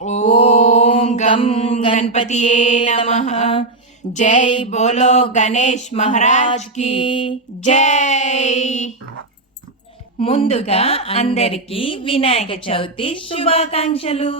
ओम गम गणपतिये नमः। जय बोलो गणेश महाराज की जय। ముందుగా అందరికీ వినాయక చవితి శుభాకాంక్షలు.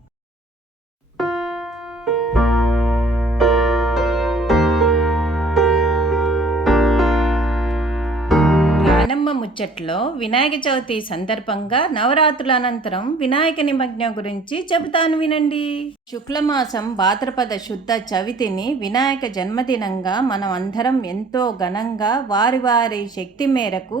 రానమ్మ ముచ్చట్లో వినాయక చవితి సందర్భంగా నవరాత్రుల అనంతరం వినాయక నిమజ్ఞం గురించి చెబుతాను వినండి. శుక్లమాసం భాద్రపద శుద్ధ చవితిని వినాయక జన్మదినంగా మనం అందరం ఎంతో ఘనంగా వారి వారి శక్తి మేరకు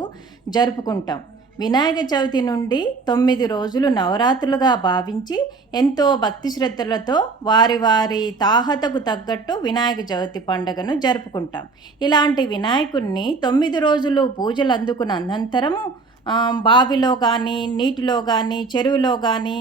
జరుపుకుంటాం. వినాయక చవితి నుండి 9 రోజులు నవరాత్రులుగా భావించి ఎంతో భక్తి శ్రద్ధలతో వారి వారి తాహతకు తగ్గట్టు వినాయక చవితి పండుగను జరుపుకుంటాం. ఇలాంటి వినాయకుడిని 9 రోజులు పూజలు అందుకున్న అనంతరము బావిలో కానీ, నీటిలో కానీ, చెరువులో కానీ,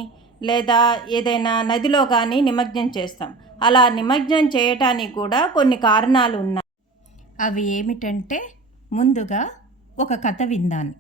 లేదా ఏదైనా నదిలో కానీ నిమజ్జనం చేస్తాం. అలా నిమజ్జనం చేయటానికి కూడా కొన్ని కారణాలు ఉన్నాయి. అవి ఏమిటంటే, ముందుగా ఒక కథ విందాను.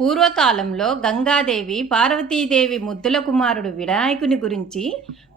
పూర్వకాలంలో గంగాదేవి పార్వతీదేవి ముద్దుల కుమారుడు వినాయకుని గురించి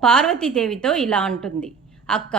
పార్వతీదేవితో ఇలా అంటుంది. అక్క,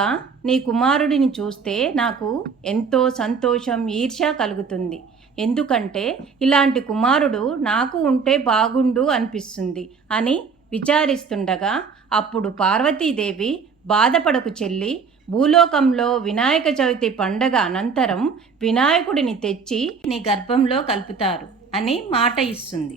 నీ కుమారుడిని చూస్తే నాకు ఎంతో సంతోషం, ఈర్ష్య కలుగుతుంది. ఎందుకంటే ఇలాంటి కుమారుడు నాకు ఉంటే బాగుండు అనిపిస్తుంది అని విచారిస్తుండగా అప్పుడు పార్వతీదేవి, బాధపడకు చెల్లి, భూలోకంలో వినాయక చవితి పండగ అనంతరం వినాయకుడిని తెచ్చి నీ గర్భంలో కలుపుతారు అని మాట ఇస్తుంది.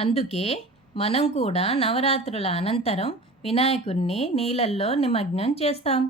అందుకే మనం కూడా నవరాత్రుల అనంతరం వినాయకుడిని నీళ్ళల్లో నిమజ్ఞం చేస్తాం.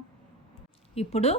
ఇప్పుడు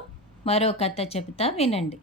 మరో కథ చెబుతా వినండి.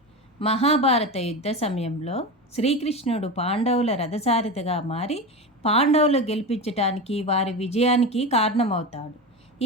మహాభారత యుద్ధ సమయంలో శ్రీకృష్ణుడు పాండవుల రథసారథిగా మారి పాండవులు గెలిపించటానికి, వారి విజయానికి కారణమవుతాడు.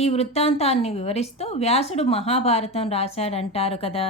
ఈ వృత్తాంతాన్ని వివరిస్తూ వ్యాసుడు మహాభారతం రాశాడంటారు కదా.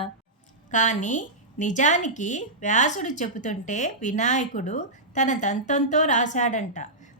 కానీ నిజానికి వ్యాసుడు చెబుతుంటే వినాయకుడు తన దంతంతో రాశాడంట.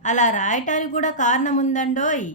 అలా రాయటానికి కూడా కారణం ఉందండోయ్.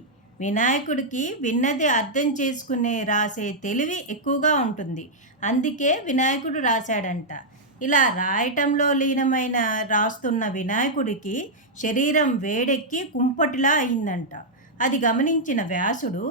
వినాయకుడికి విన్నది అర్థం చేసుకునే రాసే తెలివి ఎక్కువగా ఉంటుంది. అందుకే వినాయకుడు రాశాడంట. ఇలా రాయటంలో లీనమైన రాస్తున్న వినాయకుడికి శరీరం వేడెక్కి కుంపటిలా అయిందంట. అది గమనించిన వ్యాసుడు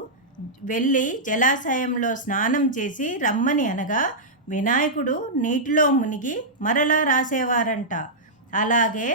వెళ్ళి జలాశయంలో స్నానం చేసి రమ్మని అనగా వినాయకుడు నీటిలో మునిగి మరలా రాసేవారంట. అలాగే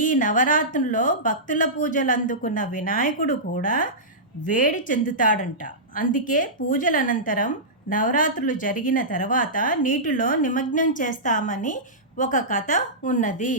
ఈ నవరాత్రుల్లో భక్తుల పూజలు అందుకున్న వినాయకుడు కూడా వేడి చెందుతాడంట. అందుకే పూజల అనంతరం నవరాత్రులు జరిగిన తర్వాత నీటిలో నిమజ్ఞం చేస్తామని ఒక కథ ఉన్నది.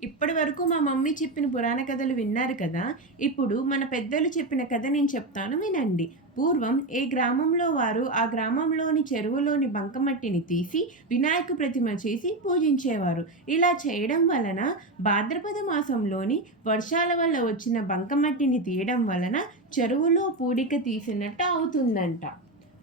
ఇప్పటి వరకు మా మమ్మీ చెప్పిన పురాణ కథలు విన్నారు కదా. ఇప్పుడు మన పెద్దలు చెప్పిన కథ నేను చెప్తాను వినండి. పూర్వం ఏ గ్రామంలో వారు ఆ గ్రామంలోని చెరువులోని బంకమట్టిని తీసి వినాయక ప్రతిమ చేసి పూజించేవారు. ఇలా చేయడం వలన భాద్రపద మాసంలోని వర్షాల వల్ల వచ్చిన బంకమట్టిని తీయడం వలన చెరువులో పూడిక తీసినట్టు అవుతుందంట.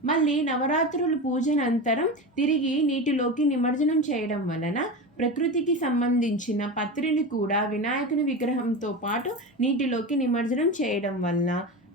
మళ్ళీ నవరాత్రులు పూజనంతరం తిరిగి నీటిలోకి నిమజ్జనం చేయడం వలన ప్రకృతికి సంబంధించిన పత్రిని కూడా వినాయకుని విగ్రహంతో పాటు నీటిలోకి నిమజ్జనం చేయడం వలన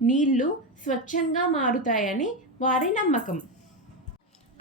నీళ్లు స్వచ్ఛంగా మారుతాయని వారి నమ్మకం.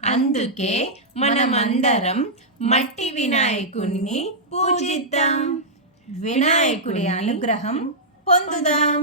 అందుకే మనమందరం మట్టి వినాయకుడిని పూజిద్దాం, వినాయకుడి అనుగ్రహం పొందుదాం,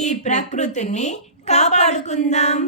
ఈ ప్రకృతిని కాపాడుకుందాం.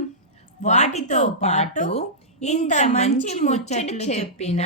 వాటితో పాటు ఇంత మంచి ముచ్చట్లు చెప్పిన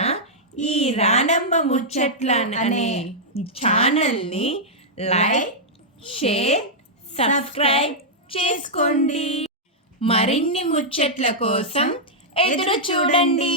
ఈ రానమ్మ ముచ్చట్ల అనే ఛానల్ని లైక్, షేర్, సబ్స్క్రైబ్ చేసుకోండి. మరిన్ని ముచ్చట్ల కోసం ఎదురు చూడండి.